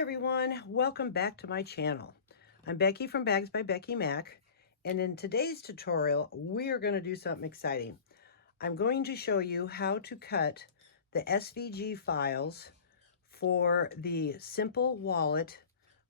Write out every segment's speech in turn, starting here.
Hi everyone, welcome back to my channel. I'm Becky from BagsByBeckyMac, and in today's tutorial we are going to do something exciting. I'm going to show you how to cut the SVG files for the Simple Wallet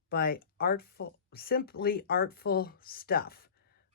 by Simply Artful Stuff.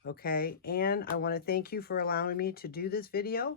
Okay, and I want to thank you for allowing me to do this video.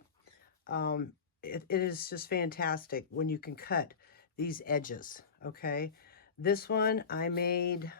It is just fantastic when you can cut these edges. Okay, this one I made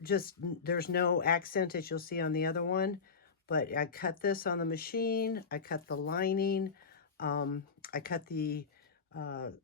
there's no accent as you'll see on the other one, but I cut this on the machine. I cut the lining. I cut the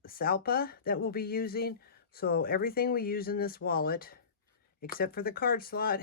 Salpa that we'll be using. So everything we use in this wallet, except for the card slot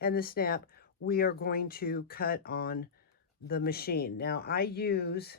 and the snap, we are going to cut on the machine. Now I use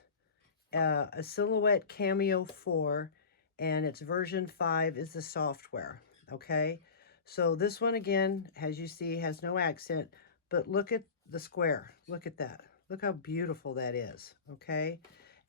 a Silhouette Cameo 4, and its version 5 is the software. Okay, so this one again, as you see, has no accent, but look at the square. Look at that. Look how beautiful that is. Okay,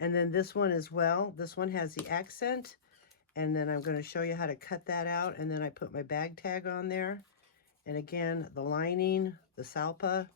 and then this one as well. This one has the accent, and then I'm going to show you how to cut that out, and then I put my bag tag on there, and again the lining, the Salpa.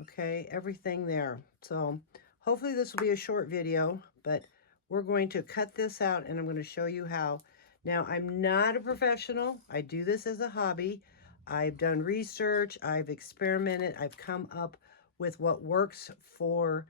Okay, everything there. So hopefully this will be a short video, but we're going to cut this out and I'm going to show you how. Now, I'm not a professional. I do this as a hobby. I've done research. I've experimented. I've come up with what works for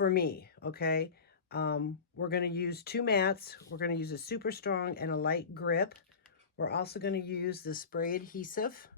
me, okay? We're going to use two mats. We're going to use a super strong and a light grip. We're also going to use the spray adhesive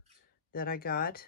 that I got.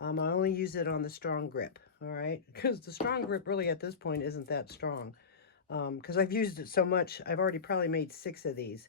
I only use it on the strong grip, all right? Because the strong grip really at this point isn't that strong. Because I've used it so much, I've already probably made 6 of these.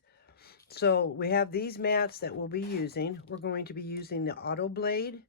So we have these mats that we'll be using. We're going to be using the auto blade,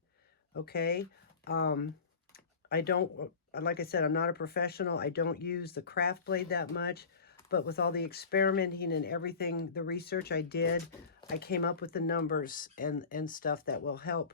okay? I don't, like I said, I'm not a professional. I don't use the craft blade that much. But with all the experimenting and everything, the research I did, I came up with the numbers and stuff that will help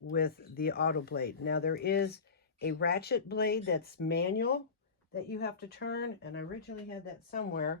with the auto blade. Now there is a ratchet blade that's manual that you have to turn, and I originally had that somewhere,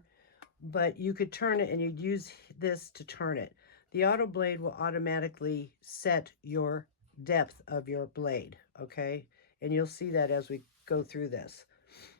but you could turn it and you'd use this to turn it. The auto blade will automatically set your depth of your blade, okay? And you'll see that as we go through this.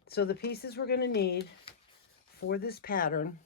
So the pieces we're going to need for this pattern,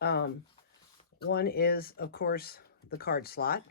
one is, of course, the card slot.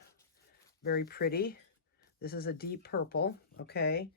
Very pretty. This is a deep purple, okay?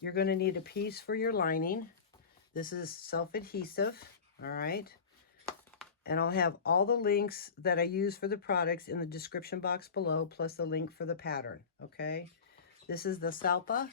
You're going to need a piece for your lining. This is self-adhesive, all right? And I'll have all the links that I use for the products in the description box below, plus the link for the pattern, okay? This is the Salpa.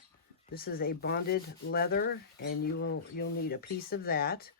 This is a bonded leather, and you'll need a piece of that,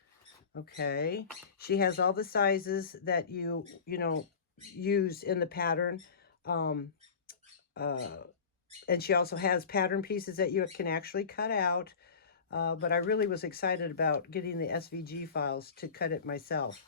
okay? She has all the sizes that you use in the pattern. And she also has pattern pieces that you can actually cut out. But I really was excited about getting the SVG files to cut it myself.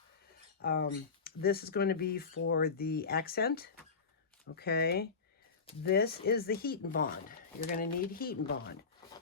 This is going to be for the accent. Okay. This is the HeatnBond. You're going to need HeatnBond.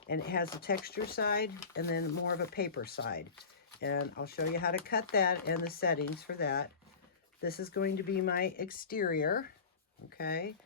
And it has a texture side and then more of a paper side. And I'll show you how to cut that and the settings for that. This is going to be my exterior. Okay.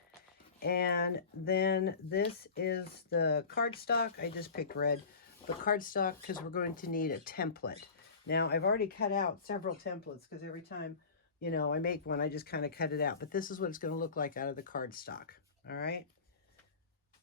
And then this is the cardstock. I just picked red, but cardstock because we're going to need a template. Now, I've already cut out several templates because every time, I make one, I just kind of cut it out. But this is what it's going to look like out of the cardstock. All right.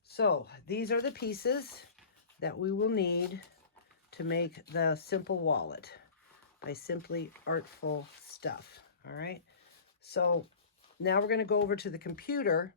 So these are the pieces that we will need to make the Simple Wallet by Simply Artful Stuff. All right. So now we're going to go over to the computer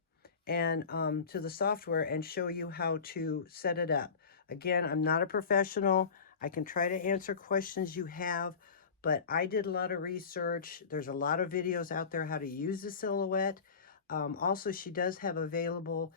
and to the software and show you how to set it up. Again, I'm not a professional. I can try to answer questions you have, but I did a lot of research. There's a lot of videos out there how to use the Silhouette. Also, she does have available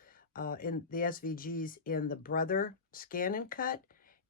in the SVGs in the Brother Scan and Cut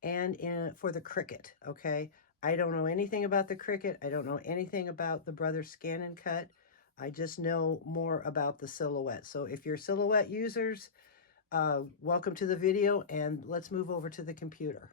and for the Cricut, okay? I don't know anything about the Cricut. I don't know anything about the Brother Scan and Cut. I just know more about the Silhouette. So if you're Silhouette users, welcome to the video, and let's move over to the computer.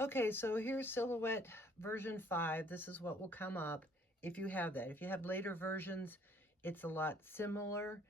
Okay, so here's Silhouette version 5. This is what will come up. if you have that. If you have later versions, it's a lot similar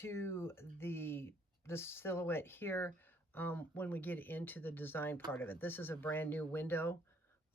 to the silhouette here when we get into the design part of it. This is a brand new window.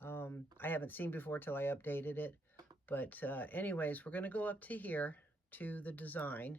I haven't seen before till I updated it. But anyways, we're going to go up to here to the design,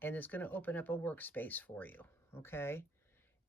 and it's going to open up a workspace for you, okay?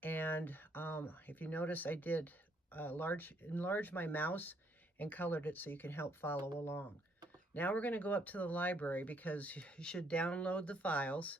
And if you notice, I did enlarge my mouse and colored it so you can help follow along. Now we're going to go up to the library because you should download the files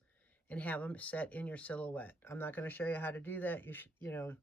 and have them set in your silhouette. I'm not going to show you how to do that. You know,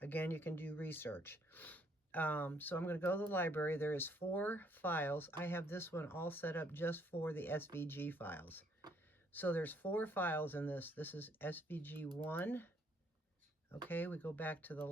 again, you can do research. So I'm going to go to the library. There is 4 files. I have this one all set up just for the SVG files. So there's 4 files in this. This is SVG1. Okay, we go back to the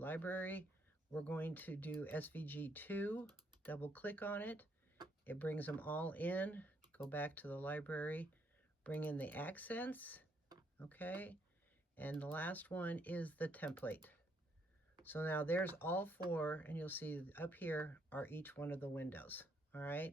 library. We're going to do SVG2. Double click on it. It brings them all in. Go back to the library. Bring in the accents. Okay, and the last one is the template. So now there's all 4, and you'll see up here are each one of the windows. All right,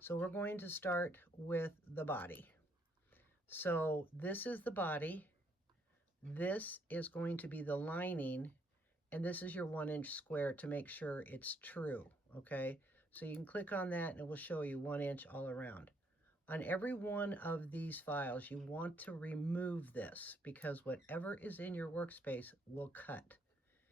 so we're going to start with the body. So this is the body. This is going to be the lining, and this is your 1-inch square to make sure it's true. Okay, so you can click on that and it will show you 1 inch all around. On every one of these files, you want to remove this because whatever is in your workspace will cut.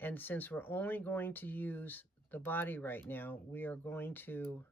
And since we're only going to use the body right now, we are going to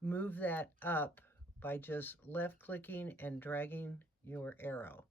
move that up by just left clicking and dragging your arrow.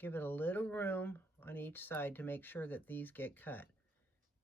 Give it a little room on each side to make sure that these get cut.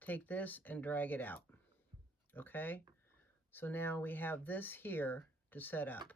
Take this and drag it out. Okay? So now we have this here to set up.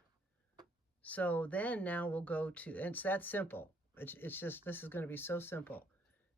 So then now we'll go to, and it's that simple. It's just, this is going to be so simple.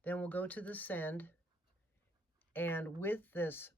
Then we'll go to the send. And with this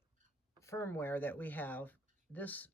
firmware that we have, this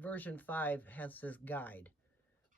version 5 has this guide.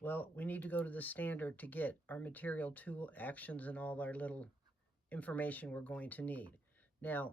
Well, we need to go to the standard to get our material tool actions and all our little information we're going to need. Now,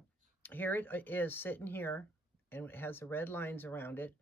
here it is sitting here, and it has the red lines around it.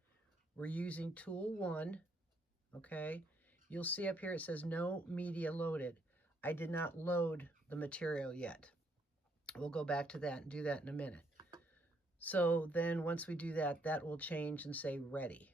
We're using tool 1, okay? You'll see up here it says no media loaded. I did not load the material yet. We'll go back to that and do that in a minute. So then once we do that, that will change and say ready.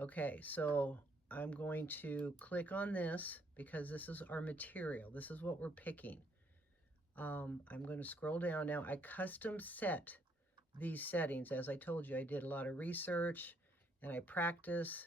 Okay, so I'm going to click on this because this is our material. This is what we're picking. I'm going to scroll down now. I custom set these settings. As I told you, I did a lot of research and I practice.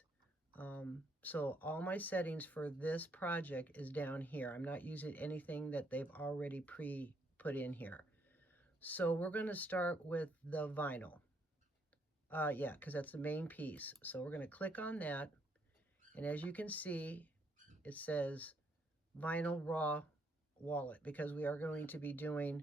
So all my settings for this project is down here. I'm not using anything that they've already put in here. So we're going to start with the vinyl. Yeah, because that's the main piece. So we're going to click on that. And as you can see, it says vinyl raw wallet because we are going to be doing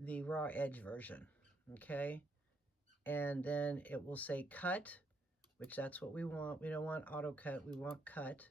the raw edge version. Okay. And then it will say cut, which that's what we want. We don't want auto cut. We want cut.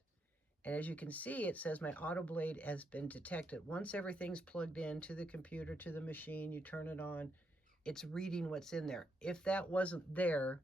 And as you can see, it says my auto blade has been detected. Once everything's plugged in to the computer, to the machine, you turn it on, it's reading what's in there. If that wasn't there,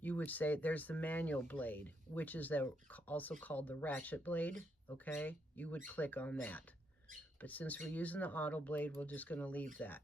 you would say there's the manual blade, which is also called the ratchet blade, okay? You would click on that. But since we're using the auto blade, we're just gonna leave that.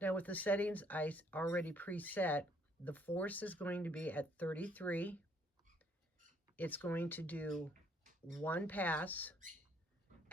Now with the settings I already preset, the force is going to be at 33. It's going to do 1 pass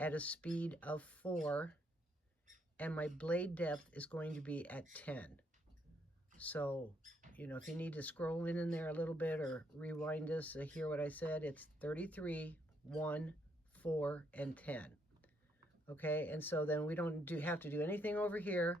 at a speed of 4, and my blade depth is going to be at 10. So, you know, if you need to scroll in there a little bit or rewind this to hear what I said, it's 33, 1, 4, and 10. Okay, and so then we don't have to do anything over here.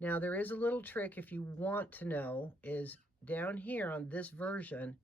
Now there is a little trick if you want to know, is down here on this version,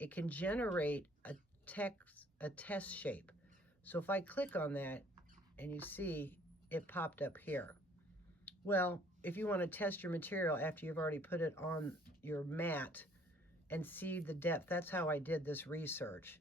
it can generate a test shape. So if I click on that and you see it popped up here. Well, if you want to test your material after you've already put it on your mat and see the depth, that's how I did this research.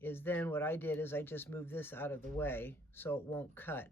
Is then what I did is I just moved this out of the way so it won't cut.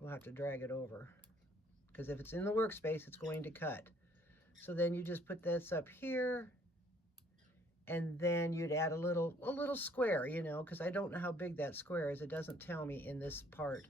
We'll have to drag it over because if it's in the workspace, it's going to cut. So then you just put this up here, and then you'd add a little square, you know, because I don't know how big that square is. It doesn't tell me in this part,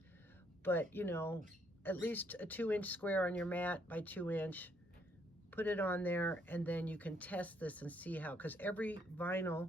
but you know, at least a 2-inch square on your mat by 2-inch. Put it on there, and then you can test this and see how, because every vinyl,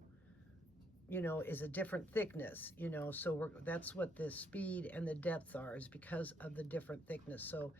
you know, is a different thickness, you know, so that's what the speed and the depth are, is because of the different thickness. So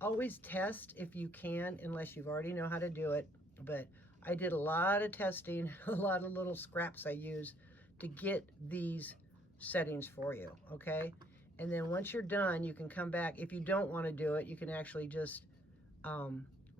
always test if you can, unless you already know how to do it. But I did a lot of testing, a lot of little scraps I use to get these settings for you, okay? And then once you're done, you can come back. If you don't want to do it, you can actually just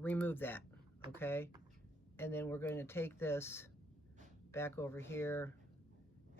remove that, okay? And then we're going to take this back over here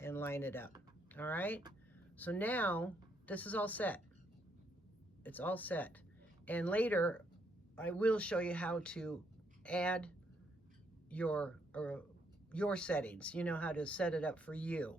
and line it up. All right, so now this is all set. It's all set. And later I will show you how to add your settings, you know, how to set it up for you,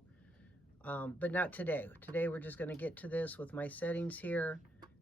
but not today. Today we're just going to get to this with my settings here.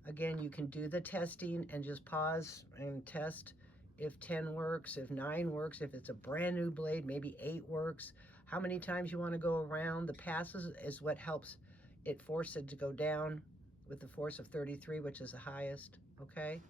Again, you can do the testing and just pause and test if 10 works, if 9 works, if it's a brand new blade, maybe 8 works, how many times you want to go around. The passes is what helps it force it to go down with the force of 33, which is the highest, okay?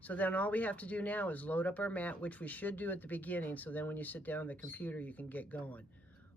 So then all we have to do now is load up our mat, which we should do at the beginning, so then when you sit down at the computer, you can get going.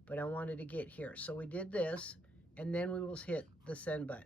But I wanted to get here. So we did this, and then we will hit the send button.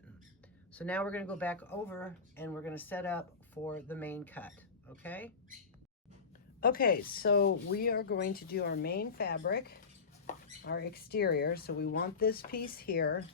So now we're going to go back over, and we're going to set up for the main cut, okay? Okay, so we are going to do our main fabric, our exterior. So we want this piece here.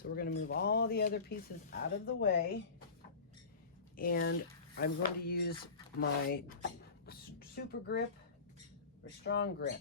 So we're going to move all the other pieces out of the way, and I'm going to use my super grip or strong grip.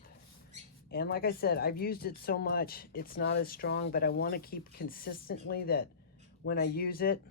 And like I said, I've used it so much, it's not as strong, but I want to keep consistently that when I use it,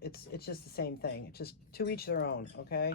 it's just the same thing. It's just to each their own, okay?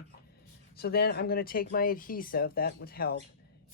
So then I'm going to take my adhesive, that would help,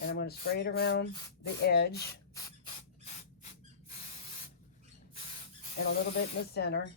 and I'm going to spray it around the edge and a little bit in the center,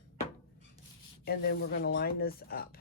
and then we're going to line this up,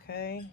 okay?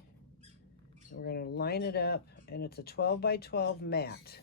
So we're going to line it up, and it's a 12 by 12 mat,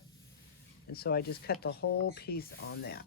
and so I just cut the whole piece on that.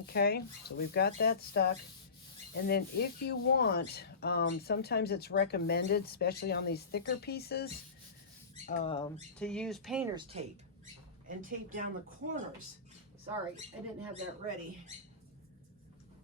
Okay, so we've got that stuck. And then if you want, sometimes it's recommended, especially on these thicker pieces, to use painter's tape and tape down the corners. Sorry, I didn't have that ready.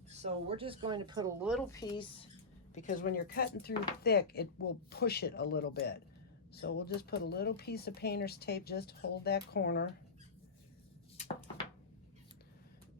So we're just going to put a little piece, because when you're cutting through thick, it will push it a little bit. So we'll just put a little piece of painter's tape just to hold that corner.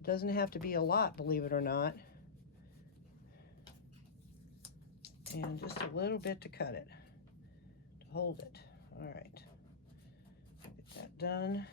Doesn't have to be a lot, believe it or not. And just a little bit to cut it, to hold it. All right, get that done.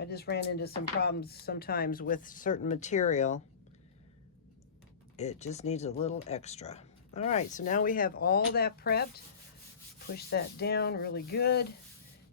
I just ran into some problems sometimes with certain material. It just needs a little extra. All right, so now we have all that prepped. Push that down really good.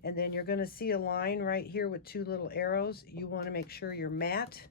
And then you're going to see a line right here with 2 little arrows. You want to make sure your mat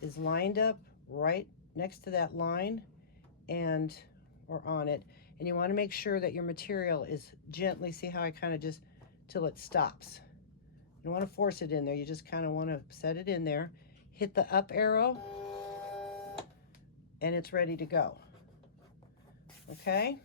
is lined up right next to that line or on it. And you want to make sure that your material is gently, see how I kind of just, till it stops. You don't want to force it in there. You just kind of want to set it in there. Hit the up arrow, and it's ready to go. Okay?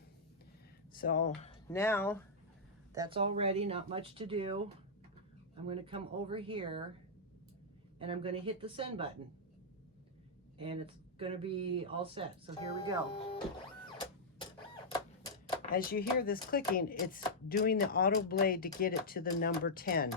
So now, that's all ready, not much to do. I'm going to come over here, and I'm going to hit the send button, and it's going to be all set. So here we go. As you hear this clicking, it's doing the auto blade to get it to the number 10.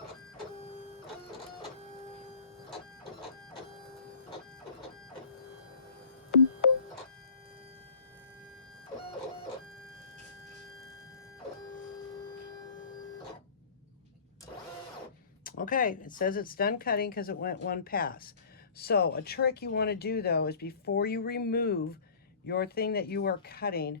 Okay, it says it's done cutting because it went one pass. So a trick you want to do though is before you remove your thing that you are cutting,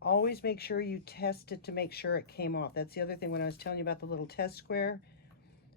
always make sure you test it to make sure it came off. That's the other thing when I was telling you about the little test square,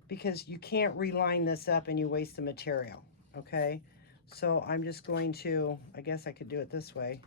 because you can't reline this up and you waste the material, okay? So I'm just going to, I guess I could do it this way.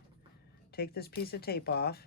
Take this piece of tape off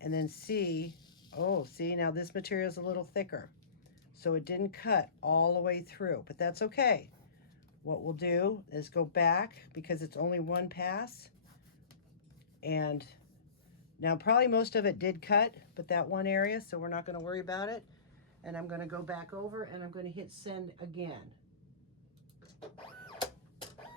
and then see, oh, see, now this material is a little thicker. So it didn't cut all the way through, but that's okay. What we'll do is go back because it's only one pass. And now probably most of it did cut, but that one area, so we're not going to worry about it. And I'm going to go back over and I'm going to hit send again.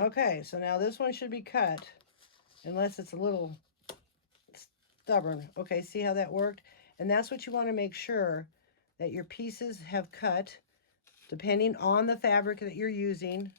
Okay, so now this one should be cut, unless it's a little stubborn. Okay, see how that worked? And that's what you want to make sure, that your pieces have cut, depending on the fabric that you're using.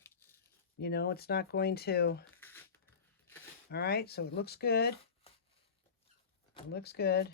You know, it's not going to, all right, so it looks good. It looks good.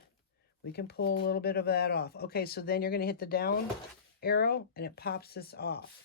We can pull a little bit of that off. Okay, so then you're going to hit the down arrow, and it pops this off.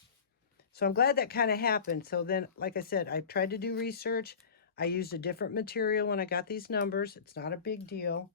So I'm glad that kind of happened. So then, like I said, I tried to do research. I used a different material when I got these numbers. It's not a big deal.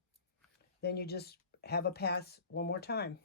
Then you just have a pass one more time.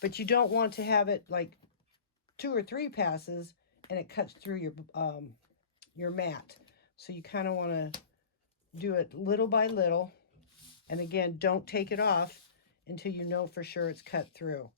But you don't want to have it like 2 or 3 passes and it cuts through your mat. So you kind of want to do it little by little. And again, don't take it off until you know for sure it's cut through.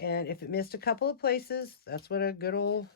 And if it missed a couple of places, that's what a good old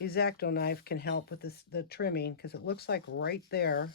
X-Acto knife can help with this, the trimming, because it looks like right there.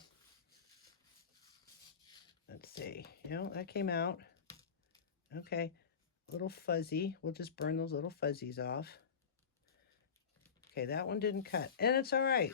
Let's see, you know, that came out. Okay, a little fuzzy. We'll just burn those little fuzzies off. Okay, that one didn't cut, and it's all right.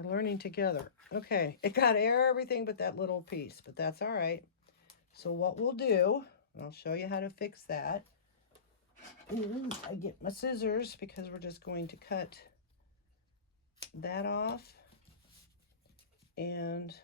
We're learning together. Okay, it got everything but that little piece, but that's all right. So what we'll do, and I'll show you how to fix that, is I get my scissors because we're just going to cut that off and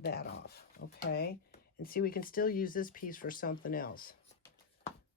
that off, okay? And see, we can still use this piece for something else.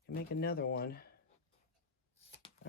Make another one.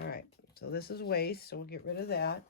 All right, so this is waste, so we'll get rid of that.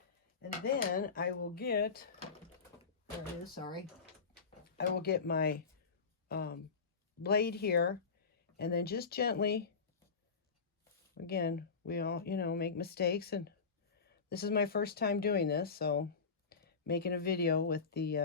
And then I will get, there it is, sorry. I will get my blade here, and then just gently, again, we all, you know, make mistakes, and this is my first time doing this, so making a video with the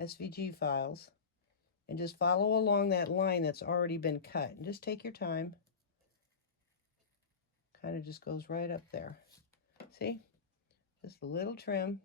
SVG files, and just follow along that line that's already been cut, and just take your time. Kind of just goes right up there. See? Just a little trim.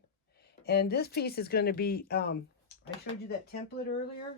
And this piece is going to be, I showed you that template earlier.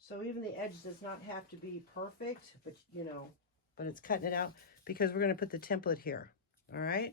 So even the edge does not have to be perfect, but you know, but it's cutting it out because we're going to put the template here. All right.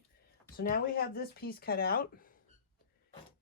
So now we have this piece cut out,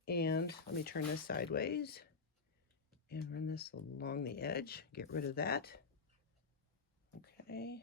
and let me turn this sideways and run this along the edge. Get rid of that. Okay.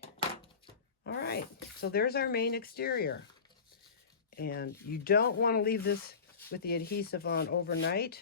All right. So there's our main exterior. And you don't want to leave this with the adhesive on overnight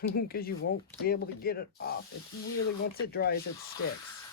because you won't be able to get it off. It's really, once it dries, it sticks.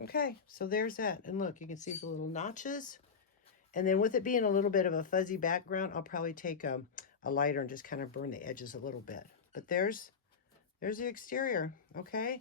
Okay, so there's that. And look, you can see the little notches. And then with it being a little bit of a fuzzy background, I'll probably take a lighter and just kind of burn the edges a little bit. But there's the exterior, okay?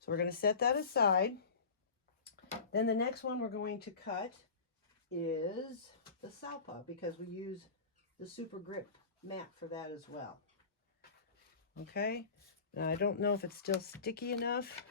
So we're going to set that aside. Then the next one we're going to cut is the Salpa, because we use the super grip mat for that as well. Okay, now I don't know if it's still sticky enough.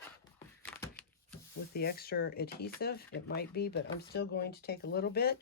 with the extra adhesive. It might be, but I'm still going to take a little bit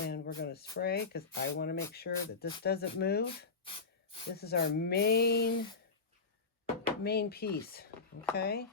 and we're going to spray because I want to make sure that this doesn't move. This is our main piece, okay?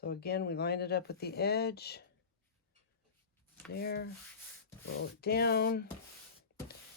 So again, we line it up with the edge. There, roll it down.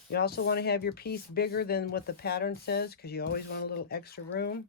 You also want to have your piece bigger than what the pattern says because you always want a little extra room.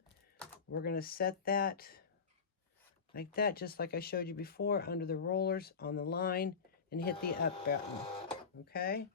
We're going to set that like that, just like I showed you before, under the rollers on the line and hit the up button, okay?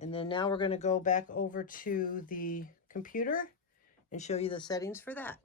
And then now we're going to go back over to the computer and show you the settings for that.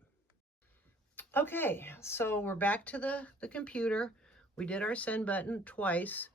Okay, so we're back to the computer. We did our send button twice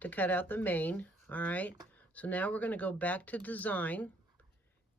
to cut out the main, all right? So now we're going to go back to design,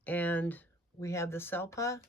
and we have the Salpa,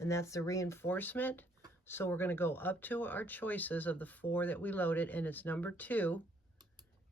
and that's the reinforcement. So we're going to go up to our choices of the 4 that we loaded, and it's number 2.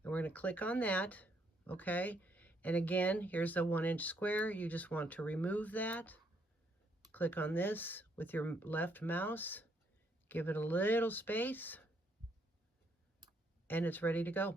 And we're going to click on that, okay? And again, here's the 1-inch square. You just want to remove that. Click on this with your left mouse. Give it a little space, and it's ready to go.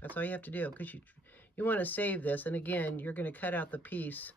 That's all you have to do, because you want to save this. And again, you're going to cut out the piece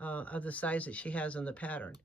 of the size that she has on the pattern.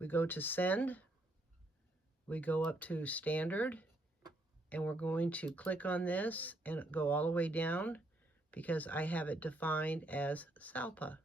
We go to send. We go up to standard, and we're going to click on this and go all the way down because I have it defined as Salpa.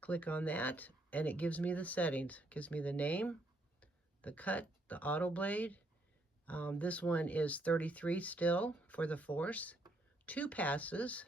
Click on that, and it gives me the settings. It gives me the name, the cut, the auto blade. This one is 33 still for the force, 2 passes,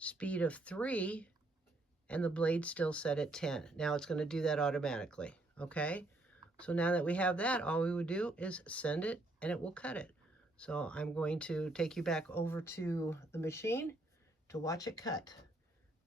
speed of 3, and the blade still set at 10. Now it's going to do that automatically, okay? So now that we have that, all we would do is send it and it will cut it. So I'm going to take you back over to the machine to watch it cut.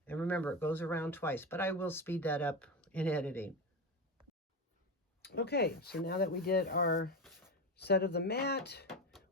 And remember, it goes around twice, but I will speed that up in editing. Okay, so now that we did our set of the mat,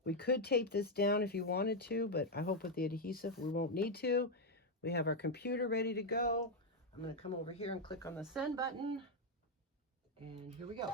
we could tape this down if you wanted to, but I hope with the adhesive we won't need to. We have our computer ready to go. I'm going to come over here and click on the send button, and here we go.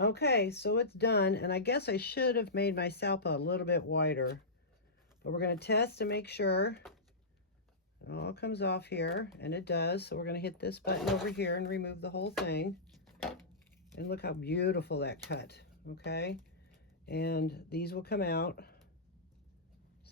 Okay, so it's done, and I guess I should have made my Salpa a little bit wider, but we're going to test to make sure it all comes off here, and it does. So we're going to hit this button over here and remove the whole thing, and look how beautiful that cut, okay? And these will come out,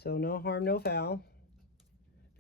so no harm, no foul,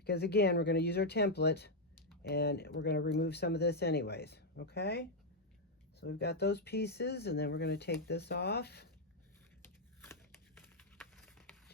because again, we're going to use our template, and we're going to remove some of this anyways, okay? So we've got those pieces, and then we're going to take this off.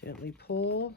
Gently pull.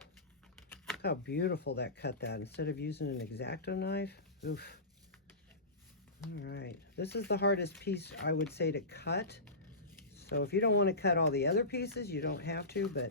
Look how beautiful that cut that instead of using an X-Acto knife. Oof. All right. This is the hardest piece, I would say, to cut. So if you don't want to cut all the other pieces, you don't have to, but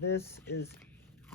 this is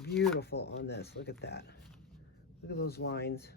beautiful on this. Look at that. Look at those lines.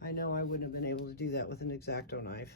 I know I wouldn't have been able to do that with an X-Acto knife.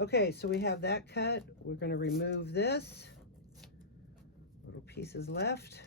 Okay, so we have that cut. We're going to remove this. Little pieces left.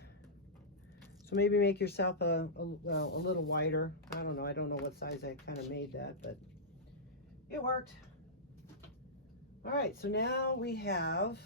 So maybe make yourself a little wider. I don't know. I don't know what size I kind of made that, but it worked. All right, so now we have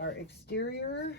our exterior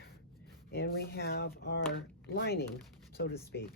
and we have our lining, so to speak,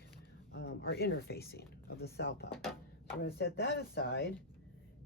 our interfacing of the Salpa. So I'm going to set that aside.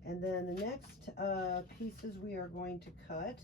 And then the next pieces we are going to cut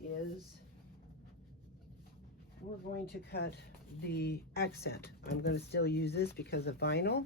is we're going to cut the accent. I'm going to still use this because of vinyl.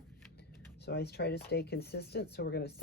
So I try to stay consistent. So we're going to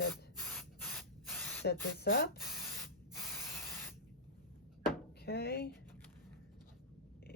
set this up. Okay.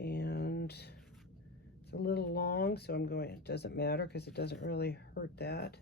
And it's a little long, so I'm going, it doesn't matter because it doesn't really hurt that.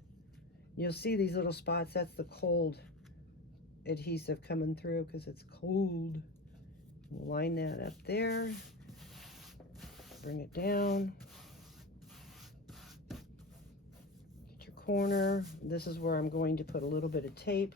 You'll see these little spots, that's the cold adhesive coming through because it's cold. We'll line that up there. Bring it down. Get your corner. This is where I'm going to put a little bit of tape.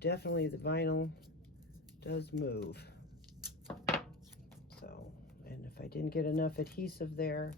Definitely the vinyl does move. So, and if I didn't get enough adhesive there,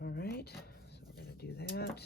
all right, so we're gonna do that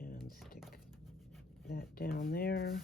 and stick that down there.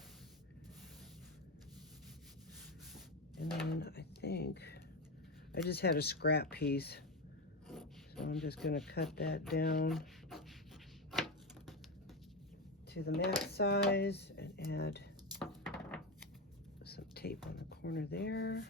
And then I think I just had a scrap piece, so I'm just gonna cut that down to the mat size and add some tape on the corner there.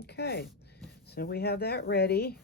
Okay, so we have that ready.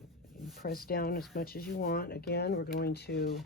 You can press down as much as you want. Again, we're going to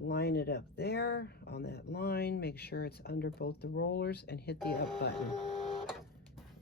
line it up there on that line, make sure it's under both the rollers, and hit the up button.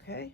Okay,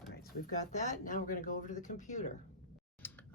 all right, so we've got that. Now we're going to go over to the computer.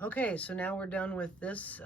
Okay, so now we're done with this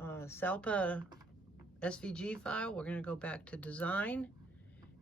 Salpa SVG file. We're going to go back to design,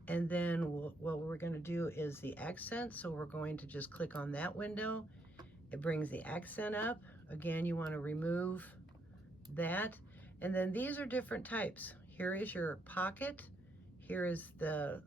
and then what we're going to do is the accent. So we're going to just click on that window. It brings the accent up. Again, you want to remove that. And then these are different types. Here is your pocket. Here is the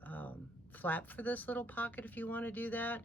flap for this little pocket if you want to do that.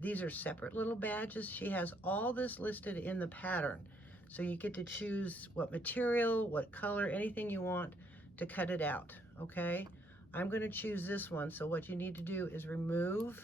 These are separate little badges. She has all this listed in the pattern. So you get to choose what material, what color, anything you want to cut it out, okay? I'm gonna choose this one. So what you need to do is remove.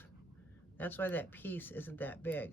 That's why that piece isn't that big.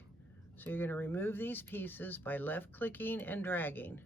So you're gonna remove these pieces by left clicking and dragging.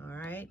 All right,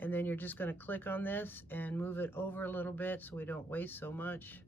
and then you're just going to click on this and move it over a little bit so we don't waste so much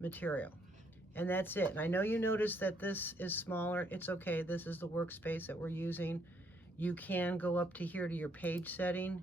material. And that's it. And I know you noticed that this is smaller. It's okay. This is the workspace that we're using. You can go up to here to your page setting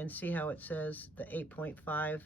and see how it says the 8.5.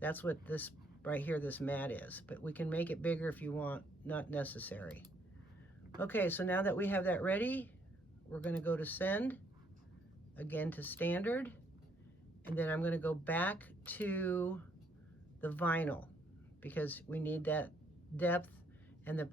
That's what this right here, this mat is. But we can make it bigger if you want, not necessary. Okay, so now that we have that ready, we're going to go to send. Again to standard, and then I'm going to go back to the vinyl because we need that depth and the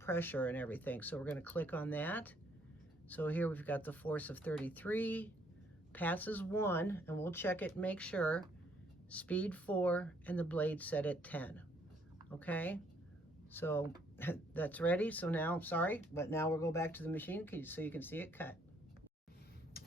pressure and everything. So we're going to click on that. So here we've got the force of 33, passes 1, and we'll check it and make sure, speed 4, and the blade set at 10. Okay, so that's ready. So now, sorry, but now we'll go back to the machine so you can see it cut.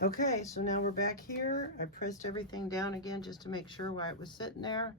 Okay, so now we're back here. I pressed everything down again just to make sure why it was sitting there.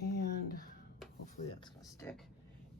And hopefully that's gonna stick.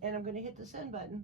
And I'm gonna hit the send button.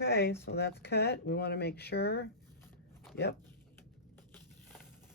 Okay, so that's cut. We want to make sure. Yep.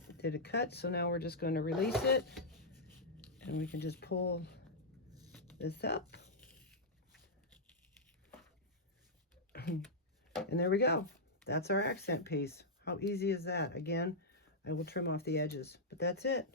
It did a cut, so now we're just going to release it. And we can just pull this up. And there we go. That's our accent piece. How easy is that? Again, I will trim off the edges, but that's it.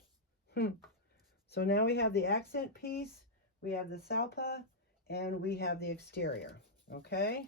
So now we have the accent piece, we have the Salpa, and we have the exterior. Okay?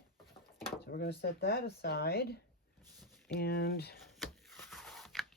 So we're going to set that aside and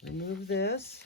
remove this.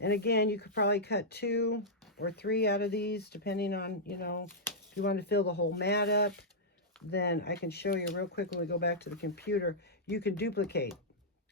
And again, you could probably cut 2 or 3 out of these, depending on, you know, if you want to fill the whole mat up. Then I can show you real quick when we go back to the computer. You can duplicate,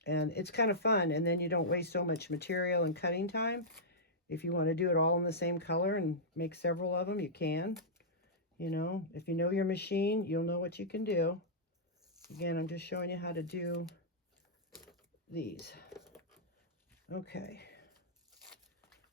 and it's kind of fun, and then you don't waste so much material and cutting time. If you want to do it all in the same color and make several of them, you can. You know, if you know your machine, you'll know what you can do. Again, I'm just showing you how to do these. Okay.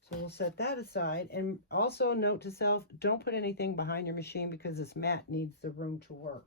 So we'll set that aside. And also note to self, don't put anything behind your machine because this mat needs the room to work.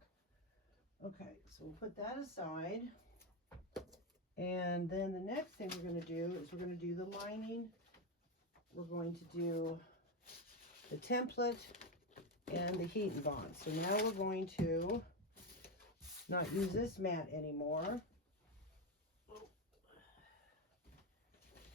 Okay, so we'll put that aside. And then the next thing we're going to do is we're going to do the lining. We're going to do the template and the HeatnBond. So now we're going to not use this mat anymore.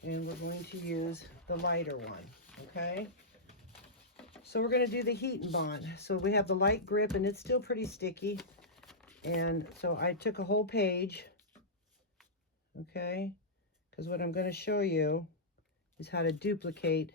And we're going to use the lighter one, okay? So we're going to do the HeatnBond. So we have the light grip, and it's still pretty sticky. And so I took a whole page, okay? Because what I'm going to show you is how to duplicate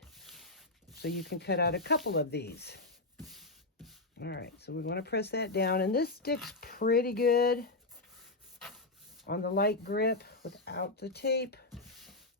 so you can cut out a couple of these. All right, so we want to press that down, and this sticks pretty good on the light grip without the tape.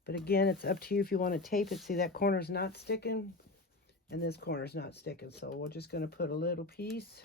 But again, it's up to you if you want to tape it. See, that corner's not sticking, and this corner's not sticking. So we're just going to put a little piece.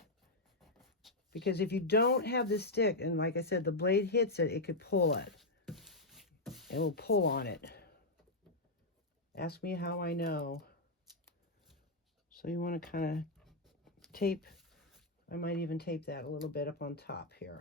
Because if you don't have this stick, and like I said, the blade hits it, it could pull it. It will pull on it. Ask me how I know. So you want to kind of tape. I might even tape that a little bit up on top here.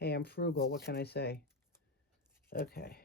Hey, I'm frugal. What can I say? Okay.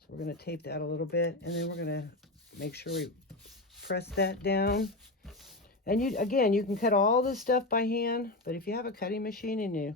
So we're going to tape that a little bit, and then we're going to make sure we press that down. And you, again, you can cut all this stuff by hand, but if you have a cutting machine and you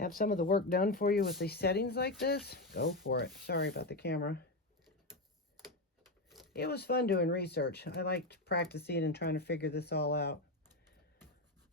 have some of the work done for you with these settings like this, go for it. Sorry about the camera. It was fun doing research. I liked practicing and trying to figure this all out.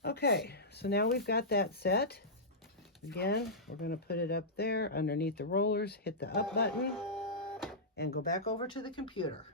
Okay, so now we've got that set. Again, we're going to put it up there underneath the rollers, hit the up button, and go back over to the computer.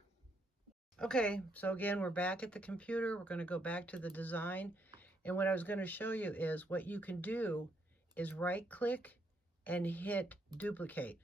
Okay, so again, we're back at the computer. We're going to go back to the design. And what I was going to show you is what you can do is right click and hit duplicate.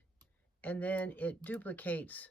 And then it duplicates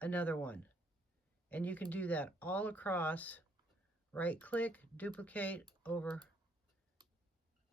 another one. And you can do that all across. Right click, duplicate, over,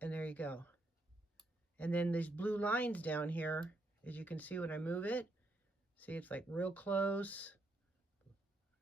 and there you go. And then these blue lines down here, as you can see when I move it, see it's like real close.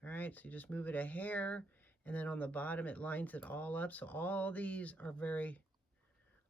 All right, so you just move it a hair, and then on the bottom it lines it all up. So all these are very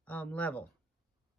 level,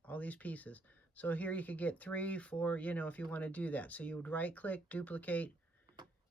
all these pieces. So here you could get 3, 4, you know, if you want to do that. So you would right click, duplicate,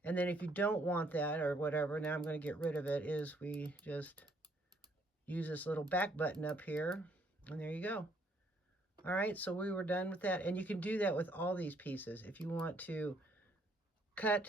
and then if you don't want that or whatever, now I'm going to get rid of it, is we just use this little back button up here, and there you go. All right, so we were done with that, and you can do that with all these pieces. If you want to cut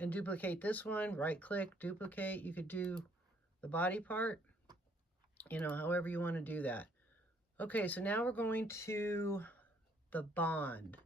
and duplicate this one, right click, duplicate. You could do the body part, you know, however you want to do that. Okay, so now we're going to the bond.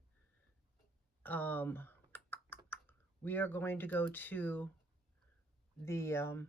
We are going to go to the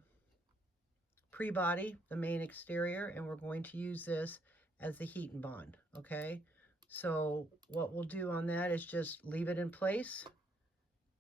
pre-body, the main exterior, and we're going to use this as the HeatnBond, okay? So what we'll do on that is just leave it in place,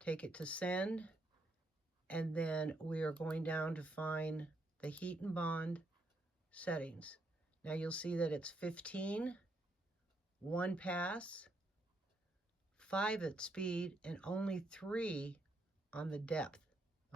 take it to send, and then we are going down to find the HeatnBond settings. Now you'll see that it's 15, 1 pass, 5 at speed, and only 3 on the depth,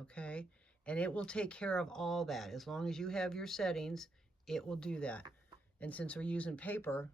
okay? And it will take care of all that. As long as you have your settings, it will do that. And since we're using paper,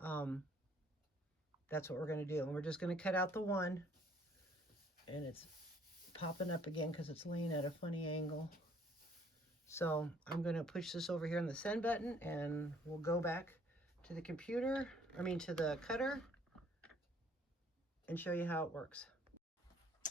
that's what we're going to do. And we're just going to cut out the one, and it's popping up again because it's laying at a funny angle. So I'm going to push this over here on the send button, and we'll go back to the computer, to the cutter, and show you how it works.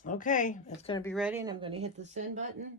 Okay, it's going to be ready, and I'm going to hit the send button.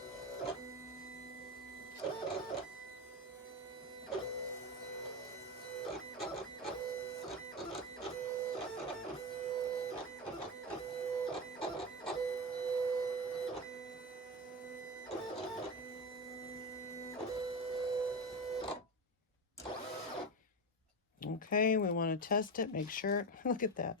Okay, we want to test it, make sure. Look at that.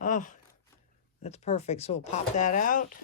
Oh, that's perfect. So we'll pop that out,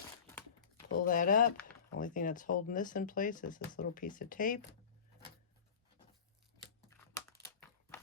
pull that up. Only thing that's holding this in place is this little piece of tape.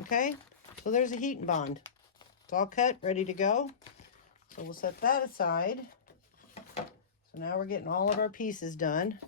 Okay, so there's a HeatnBond. It's all cut, ready to go. So we'll set that aside. So now we're getting all of our pieces done.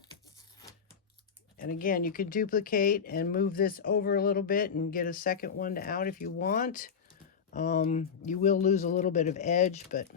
And again, you could duplicate and move this over a little bit and get a second one out if you want. You will lose a little bit of edge, but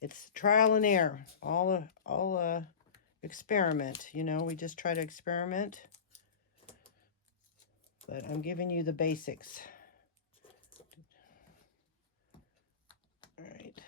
it's trial and error. All experiment, you know, we just try to experiment. But I'm giving you the basics. All right.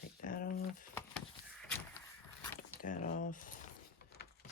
Take that off. Take that off.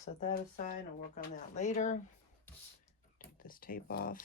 Set that aside. I'll work on that later. Take this tape off.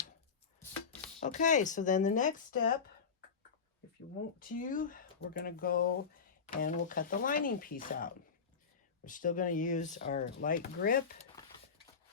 Okay, so then the next step, if you want to, we're going to go and we'll cut the lining piece out. We're still going to use our light grip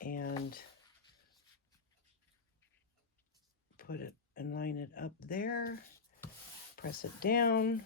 and put it and line it up there. Press it down.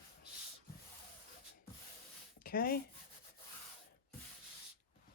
Okay.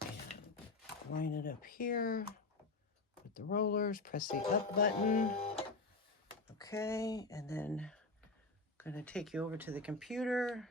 And line it up here with the rollers. Press the up button. Okay, and then I'm going to take you over to the computer.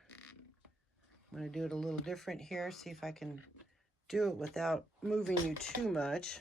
I'm going to do it a little different here. See if I can do it without moving you too much.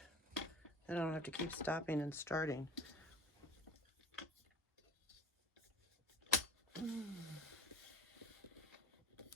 Then I don't have to keep stopping and starting.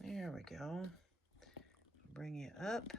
There we go. Bring you up.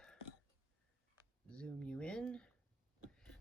Zoom you in.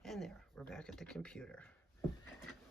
And there, we're back at the computer.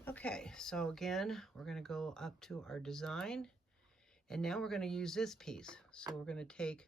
Okay, so again, we're going to go up to our design. And now we're going to use this piece. So we're going to take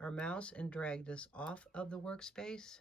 our mouse and drag this off of the workspace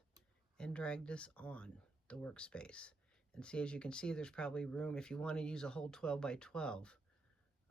and drag this on the workspace. And see, as you can see, there's probably room if you want to use a whole 12 by 12.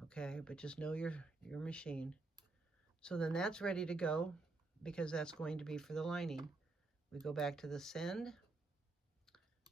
Okay, but just know your machine. So then that's ready to go because that's going to be for the lining. We go back to the send.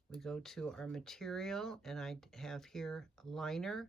We go to our material, and I have here a liner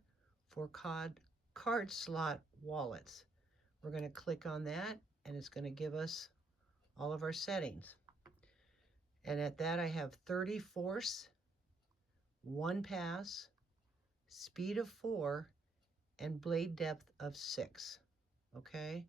for card slot wallets. We're going to click on that, and it's going to give us all of our settings. And at that, I have 30 force, 1 pass, speed of 4, and blade depth of 6. Okay,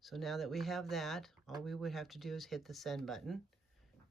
so now that we have that, all we would have to do is hit the send button,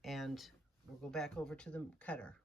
and we'll go back over to the cutter.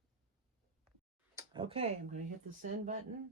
Okay, I'm going to hit the send button.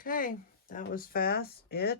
Okay, that was fast. And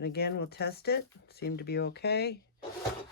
again, we'll test it. Seemed to be okay.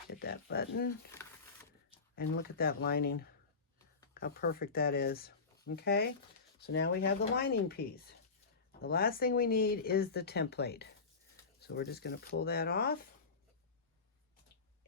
Hit that button. And look at that lining. Look how perfect that is. Okay, so now we have the lining piece. The last thing we need is the template. So we're just going to pull that off.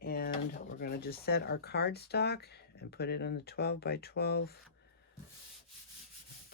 And we're going to just set our cardstock and put it on the 12 by 12.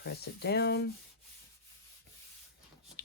Press it down.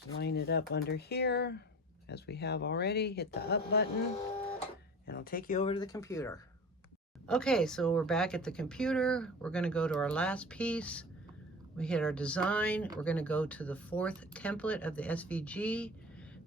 Line it up under here as we have already. Hit the up button and I'll take you over to the computer. Okay, so we're back at the computer. We're going to go to our last piece. We hit our design. We're going to go to the 4th template of the SVG.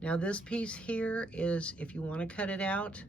Now this piece here is, if you want to cut it out,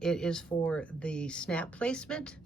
it is for the snap placement,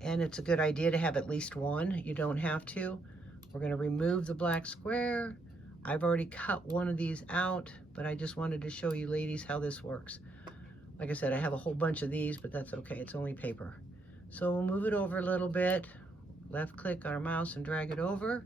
and it's a good idea to have at least one. You don't have to. We're going to remove the black square. I've already cut one of these out, but I just wanted to show you ladies how this works. Like I said, I have a whole bunch of these, but that's okay. It's only paper. So we'll move it over a little bit. Left click our mouse and drag it over.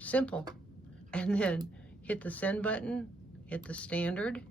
Simple. And then hit the send button, hit the standard,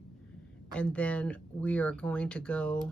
and then we are going to go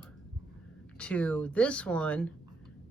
to this one.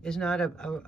Is not a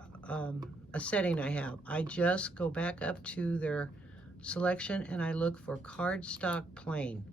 setting I have. I just go back up to their selection and I look for cardstock plain.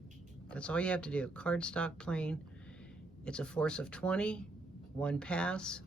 That's all you have to do. Cardstock plain. It's a force of 20 1 pass,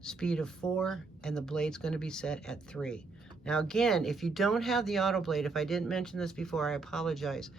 speed of 4, and the blade's going to be set at 3. Now again, if you don't have the auto blade, if I didn't mention this before, I apologize.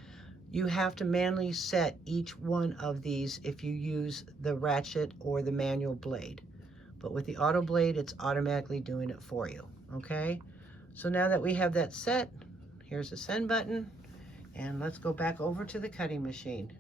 You have to manually set each one of these if you use the ratchet or the manual blade. But with the auto blade, it's automatically doing it for you, okay? So now that we have that set, here's the send button, and let's go back over to the cutting machine.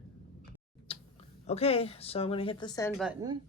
Okay, so I'm going to hit the send button.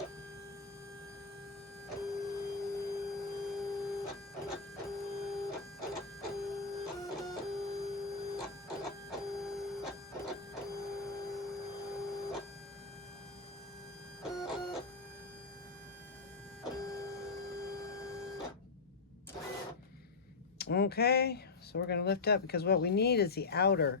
Okay, so we're going to lift up because what we need is the outer.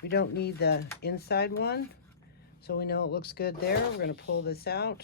We don't need the inside one. So we know it looks good there. We're going to pull this out,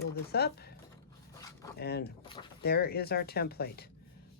pull this up, and there is our template.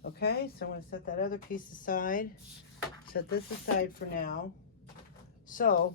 Okay, so I'm going to set that other piece aside, set this aside for now. So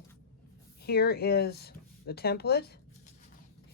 here is the template.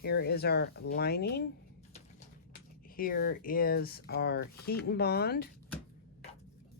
Here is our lining. Here is our HeatnBond,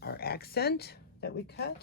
our accent that we cut,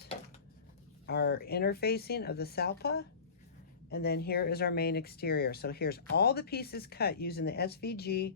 our interfacing of the Salpa, and then here is our main exterior. So here's all the pieces cut using the SVG,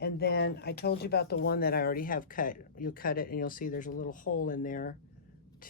and then I told you about the one that I already have cut. You'll cut it and you'll see there's a little hole in there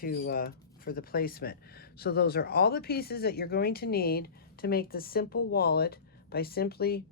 to for the placement. So those are all the pieces that you're going to need to make the simple wallet by Simply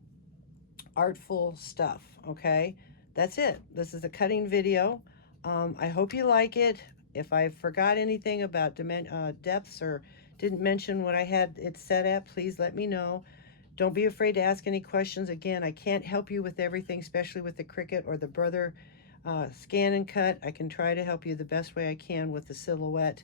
Artful Stuff. Okay, that's it. This is a cutting video. I hope you like it. If I forgot anything about depths or didn't mention what I had it set at, please let me know. Don't be afraid to ask any questions. Again, I can't help you with everything, especially with the Cricut or the Brother scan and cut. I can try to help you the best way I can with the silhouette,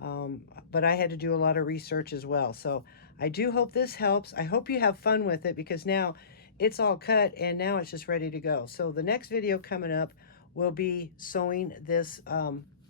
but I had to do a lot of research as well. So I do hope this helps. I hope you have fun with it, because now it's all cut and now it's just ready to go. So the next video coming up will be sewing this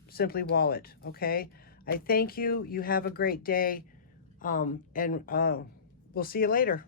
Simply wallet, okay? I thank you. You have a great day, and we'll see you later.